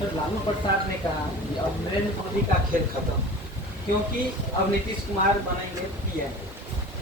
Sir, Lalu Prasad ने कहा कि अब नरेंद्र मोदी का खेल खत्म, क्योंकि अब नीतीश कुमार बनेंगे पीएम।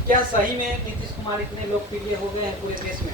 क्या सही में नीतीश कुमार इतने लोकप्रिय हो गए हैं पूरे देश में?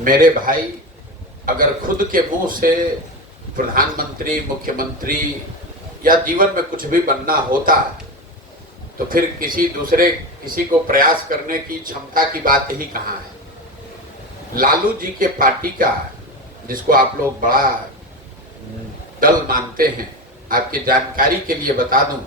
मेरे भाई, अगर खुद के मुंह से प्रधानमंत्री, मुख्यमंत्री या जीवन में कुछ भी बनना होता तो फिर किसी को प्रयास करने की क्षमता की बात ही कहाँ है। लालू जी के पार्टी का, जिसको आप लोग बड़ा दल मानते हैं, आपकी जानकारी के लिए बता दूं,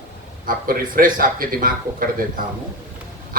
आपको रिफ्रेश आपके दिमाग को कर देता हूं,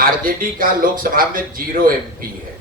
आरजेडी का लोकसभा में 0 MP है,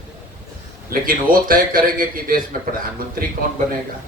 लेकिन वो तय करेंगे कि देश में प्रधानमंत्री कौन बनेगा।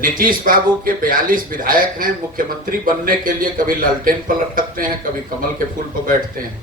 नीतीश बाबू के 42 विधायक हैं, मुख्यमंत्री बनने के लिए कभी लालटेन पर लटकते हैं, कभी कमल के फूल पर बैठते हैं,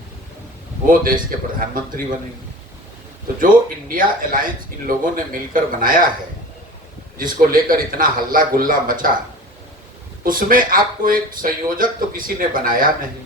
वो देश के प्रधानमंत्री बनेंगे। तो जो इंडिया अलायंस इन लोगों ने मिलकर बनाया है, जिसको लेकर इतना हल्ला गुल्ला मचा, उसमें आपको एक संयोजक तो किसी ने बनाया नहीं,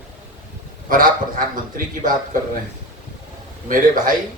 और आप प्रधानमंत्री की बात कर रहे हैं। मेरे भाई,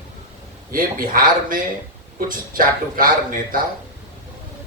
ये बिहार में कुछ चाटुकार नेता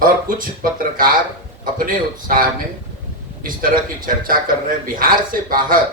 और कुछ पत्रकार अपने उत्साह में इस तरह की चर्चा कर रहे हैं। बिहार से बाहर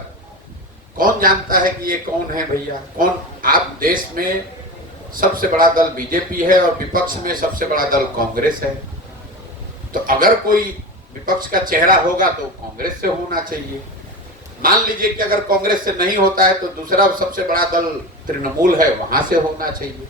कौन जानता है कि ये कौन है भैया? कौन? आप देश में सबसे बड़ा दल बीजेपी है और विपक्ष में सबसे बड़ा दल कांग्रेस है। तो अगर कोई विपक्ष का चेहरा होगा तो कांग्रेस से होना चाहिए। मान लीजिए कि अगर कांग्रेस से नहीं होता है तो दूसरा सबसे बड़ा दल तृणमूल है, वहां से होना चाहिए।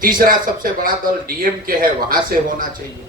तीसरा सबसे बड़ा दल डीएमके है, वहां से होना चाहिए।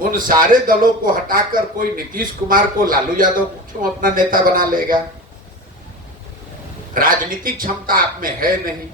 उन सारे दलों को हटाकर कोई नीतीश कुमार को, लालू यादव को क्यों अपना नेता बना लेगा? राजनीतिक क्षमता आप में है नहीं।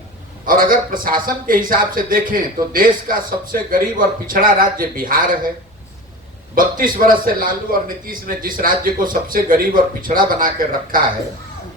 और अगर प्रशासन के हिसाब से देखें तो देश का सबसे गरीब और पिछड़ा राज्य बिहार है। 32 वर्ष से लालू और नीतीश ने जिस राज्य को सबसे गरीब और पिछड़ा बना कर रखा है,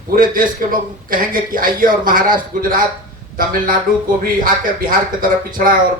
पूरे देश के लोग कहेंगे कि आइए और महाराष्ट्र, गुजरात, तमिलनाडु को भी आकर बिहार की तरह पिछड़ा और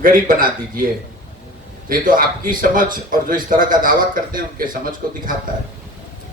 गरीब बना दीजिए। तो ये तो आपकी समझ और जो इस तरह का दावा करते हैं उनके समझ को दिखाता है।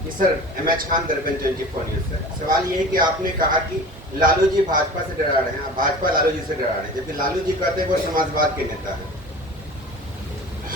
जी sir, MH Khan, दरबन 24 news sir. सवाल ये है कि आपने कहा कि लालू जी भाजपा से डरा रहे हैं, भाजपा लालू जी से डरा रहे हैं, जबकि लालू जी कहते हैं वो समाजवाद के नेता है।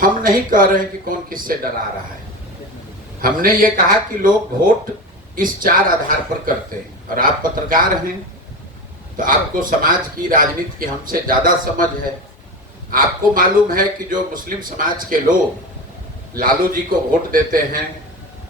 हम नहीं कह रहे हैं कि कौन किससे डरा रहा है। हमने ये कहा कि लोग वोट इस 4 आधार पर करते हैं, और आप पत्रकार हैं तो आपको समाज की, राजनीति की हमसे ज्यादा समझ है। आपको मालूम है कि जो मुस्लिम समाज के लोग लालू जी को वोट देते हैं,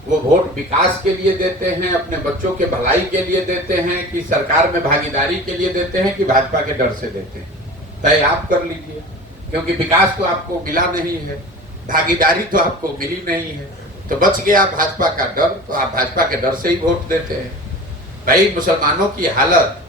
वो वोट विकास के लिए देते हैं, अपने बच्चों के भलाई के लिए देते हैं, कि सरकार में भागीदारी के लिए देते हैं, कि भाजपा के डर से देते हैं। तय आप कर लीजिए, क्योंकि विकास तो आपको मिला नहीं है, भागीदारी तो आपको मिली नहीं है, तो बच गया भाजपा का डर, तो आप भाजपा के डर से ही वोट देते हैं। भाई, मुसलमानों की हालत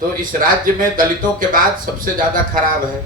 तो इस राज्य में दलितों के बाद सबसे ज्यादा खराब है।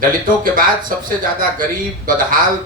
दलितों के बाद सबसे ज्यादा गरीब, बदहाल,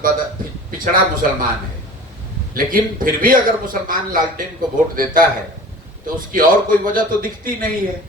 पिछड़ा मुसलमान है। लेकिन फिर भी अगर मुसलमान लालटेन को वोट देता है तो उसकी और कोई वजह तो दिखती नहीं है।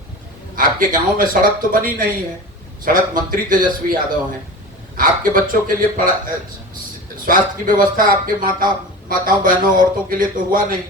आपके गांव में सड़क तो बनी नहीं है, सड़क मंत्री तेजस्वी यादव हैं। आपके बच्चों के लिए स्वास्थ्य की व्यवस्था आपके माताओं बहनों औरतों के लिए तो हुआ नहीं,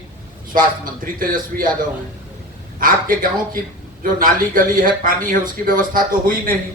स्वास्थ्य मंत्री तेजस्वी यादव हैं। आपके गांव की जो नाली गली है, पानी है, उसकी व्यवस्था तो हुई नहीं,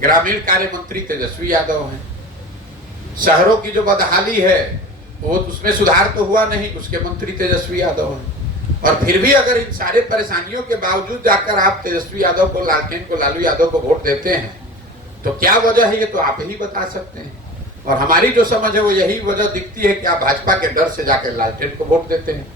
ग्रामीण कार्य मंत्री तेजस्वी यादव हैं। शहरों की जो बदहाली है वो उसमें सुधार तो हुआ नहीं, उसके मंत्री तेजस्वी यादव हैं। और फिर भी अगर इन सारे परेशानियों के बावजूद जाकर आप तेजस्वी यादव को, लालटेन को, लालू यादव को वोट देते हैं, तो क्या वजह है ये तो आप ही बता सकते हैं। और हमारी जो समझ है वो यही वजह दिखती है कि आप भाजपा के डर से जाकर लालटेन को वोट देते हैं।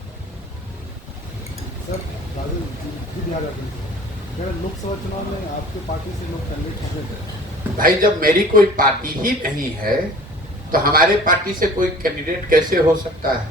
लोकसभा चुनाव में आपके पार्टी से लोग कैंडिडेट थे। भाई, जब मेरी कोई पार्टी ही नहीं है तो हमारे पार्टी से कोई कैंडिडेट कैसे हो सकता है?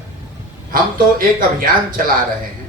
हम तो एक अभियान चला रहे हैं,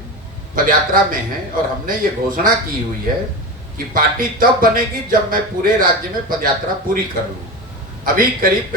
पदयात्रा में हैं, और हमने ये घोषणा की हुई है कि पार्टी तब बनेगी जब मैं पूरे राज्य में पदयात्रा पूरी कर लूं। अभी करीब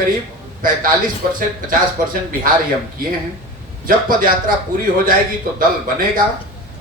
45%, 50% बिहार ही हम किए हैं। जब पदयात्रा पूरी हो जाएगी तो दल बनेगा,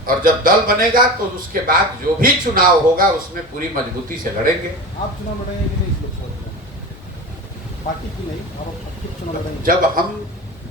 और जब दल बनेगा तो उसके बाद जो भी चुनाव होगा उसमें पूरी मजबूती से लड़ेंगे। आप चुनाव लड़ेंगे कि नहीं इस लोकसभा पार्टी की? नहीं, आप चुनाव लड़ेंगे? जब हम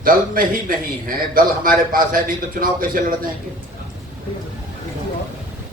दल में ही नहीं हैं, दल हमारे पास है नहीं, तो चुनाव कैसे लड़ जाएंगे?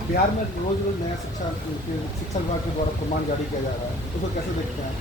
बिहार में रोज रोज नया शिक्षा विभाग के द्वारा प्रमाण जारी किया जा रहा है, उसको कैसे देखते हैं?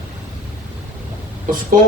उसको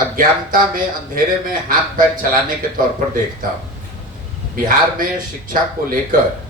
अज्ञानता में, अंधेरे में हाथ पैर चलाने के तौर पर देखता हूँ। बिहार में शिक्षा को लेकर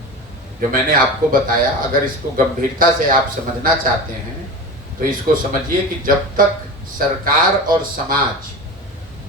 जो मैंने आपको बताया, अगर इसको गंभीरता से आप समझना चाहते हैं तो इसको समझिए कि जब तक सरकार और समाज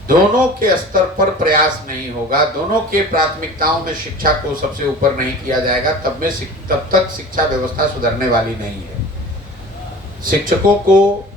दोनों के स्तर पर प्रयास नहीं होगा, दोनों के प्राथमिकताओं में शिक्षा को सबसे ऊपर नहीं किया जाएगा, तब तक शिक्षा व्यवस्था सुधरने वाली नहीं है। शिक्षकों को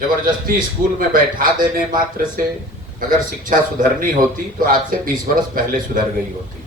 जबरदस्ती स्कूल में बैठा देने मात्र से अगर शिक्षा सुधरनी होती तो आज से 20 वर्ष पहले सुधर गई होती।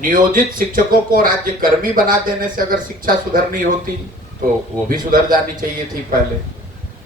नियोजित शिक्षकों को राज्य कर्मी बना देने से अगर शिक्षा सुधरनी होती तो वो भी सुधर जानी चाहिए थी पहले।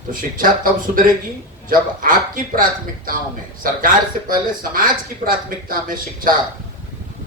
तो शिक्षा तब सुधरेगी जब आपकी प्राथमिकताओं में, सरकार से पहले समाज की प्राथमिकता में शिक्षा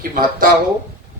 की महत्ता हो,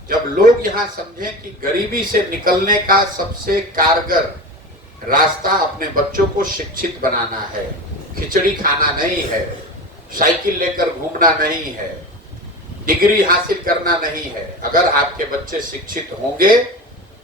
जब लोग यहाँ समझें कि गरीबी से निकलने का सबसे कारगर रास्ता अपने बच्चों को शिक्षित बनाना है, खिचड़ी खाना नहीं है, साइकिल लेकर घूमना नहीं है, डिग्री हासिल करना नहीं है। अगर आपके बच्चे शिक्षित होंगे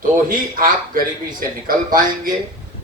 तो ही आप गरीबी से निकल पाएंगे।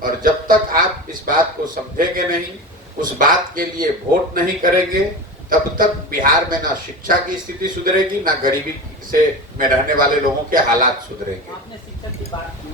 और जब तक आप इस बात को समझेंगे नहीं, उस बात के लिए वोट नहीं करेंगे, तब तक बिहार में ना शिक्षा की स्थिति सुधरेगी, ना गरीबी से में रहने वाले लोगों के हालात सुधरेंगे। आपने शिक्षक की बात की,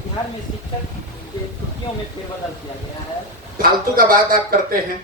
बिहार में शिक्षक के छुट्टियों में फेरबदल किया गया है। फालतू का बात आप करते हैं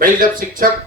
भाई। जब शिक्षक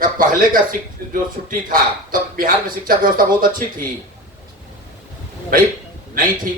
का पहले का जो छुट्टी था तब बिहार में शिक्षा व्यवस्था बहुत अच्छी थी भाई, नहीं थी।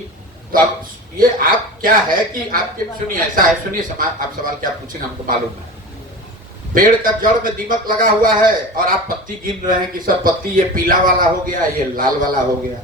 तो अब ये आप क्या है कि आपके, सुनिए ऐसा है, सुनिए आप सवाल क्या पूछेंगे हमको मालूम है। पेड़ का जड़ में दीमक लगा हुआ है और आप पत्ती गिन रहे हैं कि सब पत्ती ये पीला वाला हो गया, ये लाल वाला हो गया।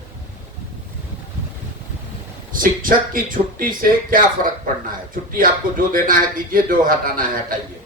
शिक्षक की छुट्टी से क्या फर्क पड़ना है? छुट्टी आपको जो देना है दीजिए, जो हटाना है हटाइए।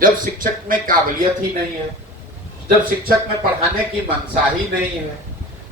जब शिक्षक में काबिलियत ही नहीं है, जब शिक्षक में पढ़ाने की मनसा ही नहीं है,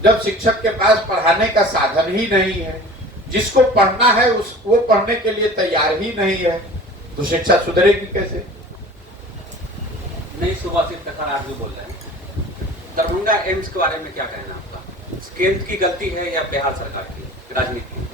जब शिक्षक के पास पढ़ाने का साधन ही नहीं है, जिसको पढ़ना है वो पढ़ने के लिए तैयार ही नहीं है, तो शिक्षा सुधरेगी कैसे? नहीं, सुभाषित कथा आप भी बोल रहे हैं। दरभंगा एम्स के बारे में क्या कहना आपका? केंद्र की गलती है या बिहार सरकार की राजनीति?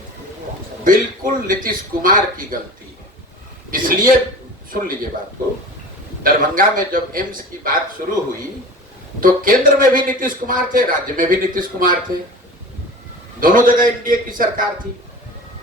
बिल्कुल नीतीश कुमार की गलती है। इसलिए सुन लीजिए बात को, दरभंगा में जब एम्स की बात शुरू हुई तो केंद्र में भी नीतीश कुमार थे, राज्य में भी नीतीश कुमार थे, दोनों जगह एनडीए की सरकार थी।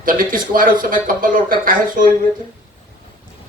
तो नीतीश कुमार उस समय कंबल ओढ़कर काहे सोए हुए थे?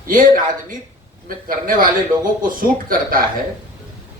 ये राजनीति में करने वाले लोगों को सूट करता है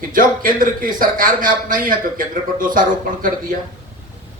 कि जब केंद्र की सरकार में आप नहीं है तो केंद्र पर दोषारोपण कर दिया।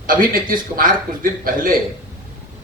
अभी नीतीश कुमार कुछ दिन पहले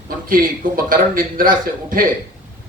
उनकी कुंभकर्ण निंद्रा से उठे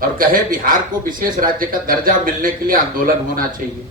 और कहे बिहार को विशेष राज्य का दर्जा मिलने के लिए आंदोलन होना चाहिए।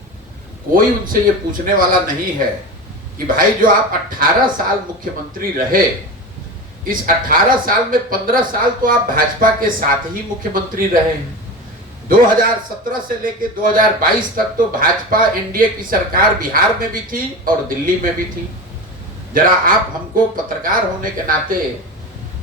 कोई उनसे ये पूछने वाला नहीं है कि भाई जो आप 18 साल मुख्यमंत्री रहे, इस 18 साल में 15 साल तो आप भाजपा के साथ ही मुख्यमंत्री रहे हैं। 2017 से लेकर 2022 तक तो भाजपा एनडीए की सरकार बिहार में भी थी और दिल्ली में भी थी। जरा आप हमको पत्रकार होने के नाते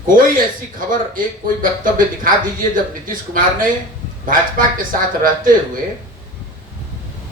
कोई ऐसी खबर, एक कोई वक्तव्य दिखा दीजिए जब नीतीश कुमार ने भाजपा के साथ रहते हुए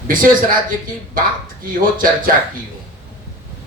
विशेष राज्य की बात की हो, चर्चा की हो।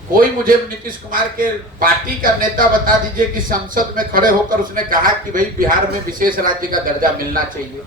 कोई मुझे नीतीश कुमार के पार्टी का नेता बता दीजिए कि संसद में खड़े होकर उसने कहा कि भाई बिहार में विशेष राज्य का दर्जा मिलना चाहिए।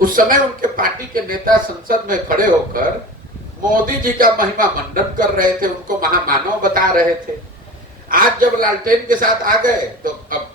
उस समय उनके पार्टी के नेता संसद में खड़े होकर मोदी जी का महिमा मंडन कर रहे थे, उनको महामानव बता रहे थे। आज जब लालटेन के साथ आ गए तो अब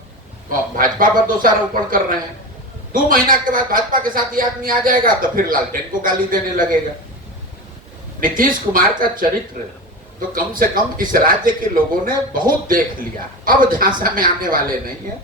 भाजपा पर दोषारोपण कर रहे हैं। 2 महीना के बाद भाजपा के साथ ये आदमी आ जाएगा तो फिर लालटेन को गाली देने लगेगा। नीतीश कुमार का चरित्र तो कम से कम इस राज्य के लोगों ने बहुत देख लिया, अब झांसा में आने वाले नहीं है।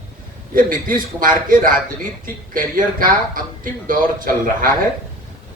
ये नीतीश कुमार के राजनीतिक करियर का अंतिम दौर चल रहा है।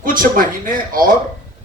कुछ महीने और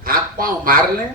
हाथ पांव मार लें,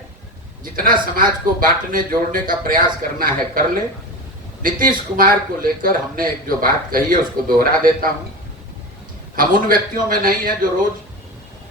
जितना समाज को बांटने जोड़ने का प्रयास करना है कर ले। नीतीश कुमार को लेकर हमने एक जो बात कही है उसको दोहरा देता हूं। हम उन व्यक्तियों में नहीं है जो रोज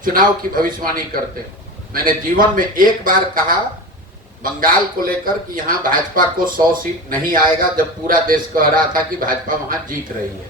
चुनाव की भविष्यवाणी करते हैं। मैंने जीवन में एक बार कहा बंगाल को लेकर कि यहाँ भाजपा को 100 सीट नहीं आएगा, जब पूरा देश कह रहा था कि भाजपा वहां जीत रही है।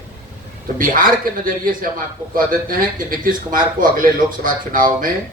तो बिहार के नजरिए से हम आपको कह देते हैं कि नीतीश कुमार को अगले लोकसभा चुनाव में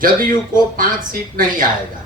जदयू को 5 सीट नहीं आएगा।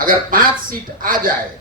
अगर 5 सीट आ जाए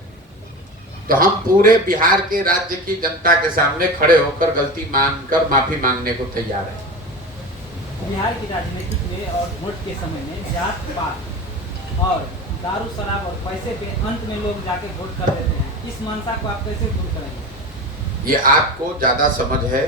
तो हम पूरे बिहार के राज्य की जनता के सामने खड़े होकर गलती मानकर माफी मांगने को तैयार हैं। बिहार की राजनीति में और वोट के समय में जात पात और दारू शराब और पैसे पे अंत में लोग जाके वोट कर देते हैं, इस मंशा को आप कैसे दूर करेंगे? ये आपको ज़्यादा समझ है।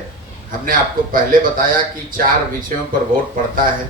हमने आपको पहले बताया कि 4 विषयों पर वोट पड़ता है।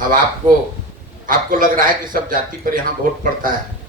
अब आपको लग रहा है कि सब जाति पर यहाँ वोट पड़ता है।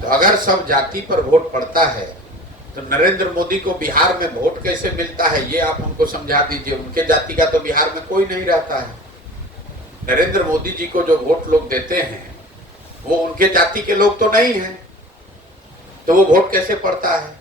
तो अगर सब जाति पर वोट पड़ता है तो नरेंद्र मोदी को बिहार में वोट कैसे मिलता है, ये आप हमको समझा दीजिए। उनके जाति का तो बिहार में कोई नहीं रहता है। नरेंद्र मोदी जी को जो वोट लोग देते हैं वो उनके जाति के लोग तो नहीं हैं, तो वो वोट कैसे पड़ता है?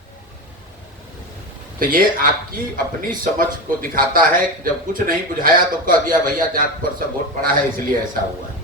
तो ये आपकी अपनी समझ को दिखाता है कि जब कुछ नहीं बुझाया तो कह दिया भैया जात पर सब वोट पड़ा है इसलिए ऐसा हुआ है।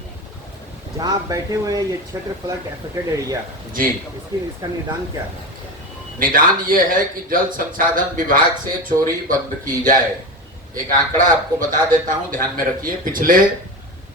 जहाँ आप बैठे हुए हैं ये क्षेत्र फ्लड अफेक्टेड एरिया जी, इसका निदान क्या है? निदान ये है कि जल संसाधन विभाग से चोरी बंद की जाए। एक आंकड़ा आपको बता देता हूं, ध्यान में रखिए। पिछले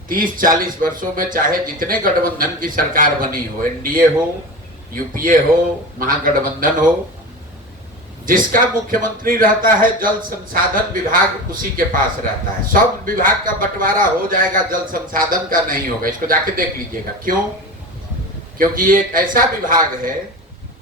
30-40 वर्षों में चाहे जितने गठबंधन की सरकार बनी हो, एनडीए हो, यूपीए हो, महागठबंधन हो, जिसका मुख्यमंत्री रहता है जल संसाधन विभाग उसी के पास रहता है। सब विभाग का बंटवारा हो जाएगा, जल संसाधन का नहीं होगा। इसको जाके देख लीजिएगा। क्यों? क्योंकि ये एक ऐसा विभाग है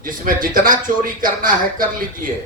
जिसमें जितना चोरी करना है कर लीजिए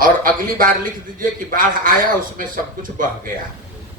और अगली बार लिख दीजिए कि बाढ़ आया उसमें सब कुछ बह गया।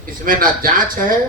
इसमें ना जांच है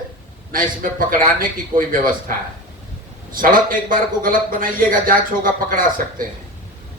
ना इसमें पकड़ाने की कोई व्यवस्था है। सड़क एक बार को गलत बनाइएगा, जांच होगा, पकड़ा सकते हैं,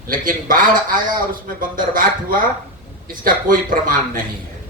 लेकिन बाढ़ आया और उसमें बंदरबाट हुआ, इसका कोई प्रमाण नहीं है।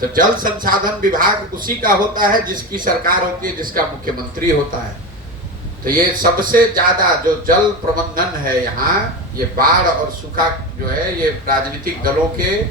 तो जल संसाधन विभाग उसी का होता है जिसकी सरकार होती है, जिसका मुख्यमंत्री होता है। तो ये सबसे ज्यादा जो जल प्रबंधन है यहाँ, ये बाढ़ और सूखा जो है, ये राजनीतिक दलों के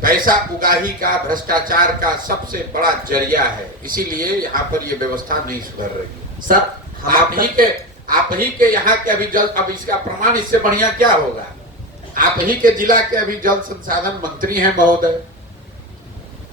पैसा उगाही का, भ्रष्टाचार का सबसे बड़ा जरिया है। इसीलिए यहाँ पर ये व्यवस्था नहीं सुधर रही है। सर आप ही के यहाँ के अभी जल, अब इसका प्रमाण इससे बढ़िया क्या होगा? आप ही के जिला के अभी जल संसाधन मंत्री हैं महोदय,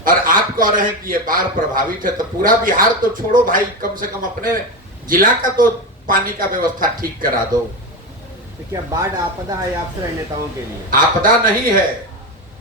और आप कह रहे हैं कि ये बाढ़ प्रभावित है। तो पूरा बिहार तो छोड़ो भाई, कम से कम अपने जिला का तो पानी का व्यवस्था ठीक करा दो। तो क्या बाढ़ आपदा है आपसे नेताओं के लिए? आपदा नहीं है,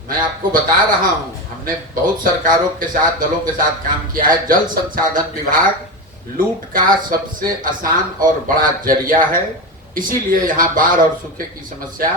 मैं आपको बता रहा हूं। हमने बहुत सरकारों के साथ, दलों के साथ काम किया है। जल संसाधन विभाग लूट का सबसे आसान और बड़ा जरिया है। इसीलिए यहाँ बाढ़ और सूखे की समस्या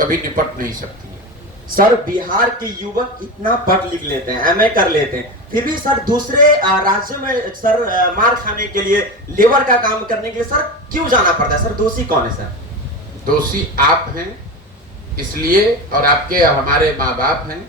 कभी निपट नहीं सकती है। सर बिहार के युवक इतना पढ़ लिख लेते हैं, एमए कर लेते हैं, फिर भी सर दूसरे राज्यों में सर मार खाने के लिए, लेबर का काम करने के लिए सर क्यों जाना पड़ता है? सर दोषी कौन है? सर दोषी आप हैं इसलिए, और आपके हमारे माँ बाप हैं,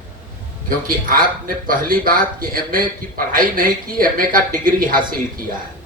क्योंकि आपने पहली बात कि एमए की पढ़ाई नहीं की, एमए का डिग्री हासिल किया है।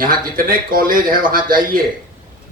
यहाँ जितने कॉलेज है वहां जाइए,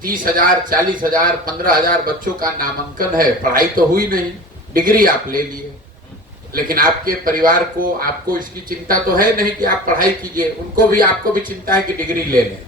30,000, 40,000, 15,000 बच्चों का नामांकन है, पढ़ाई तो हुई नहीं, डिग्री आप ले लिए। लेकिन आपके परिवार को, आपको इसकी चिंता तो है नहीं कि आप पढ़ाई कीजिए, उनको भी, आपको भी चिंता है कि डिग्री ले लें।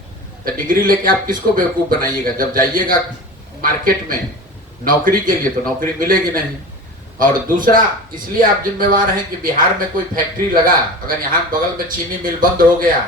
तो डिग्री लेके आप किसको बेवकूफ बनाइएगा? जब जाइएगा मार्केट में नौकरी के लिए तो नौकरी मिलेगी नहीं। और दूसरा, इसलिए आप जिम्मेवार हैं कि बिहार में कोई फैक्ट्री लगा, अगर यहाँ बगल में चीनी मिल बंद हो गया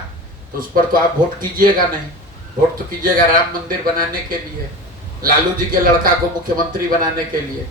तो उस पर तो आप वोट कीजिएगा नहीं। वोट तो कीजिएगा राम मंदिर बनाने के लिए, लालू जी के लड़का को मुख्यमंत्री बनाने के लिए।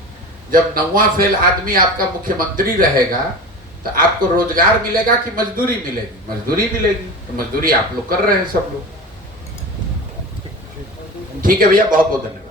जब 9वां फेल आदमी आपका मुख्यमंत्री रहेगा तो आपको रोजगार मिलेगा कि मजदूरी मिलेगी? मजदूरी मिलेगी। तो मजदूरी आप लोग कर रहे हैं सब लोग। ठीक है भैया, बहुत बहुत धन्यवाद।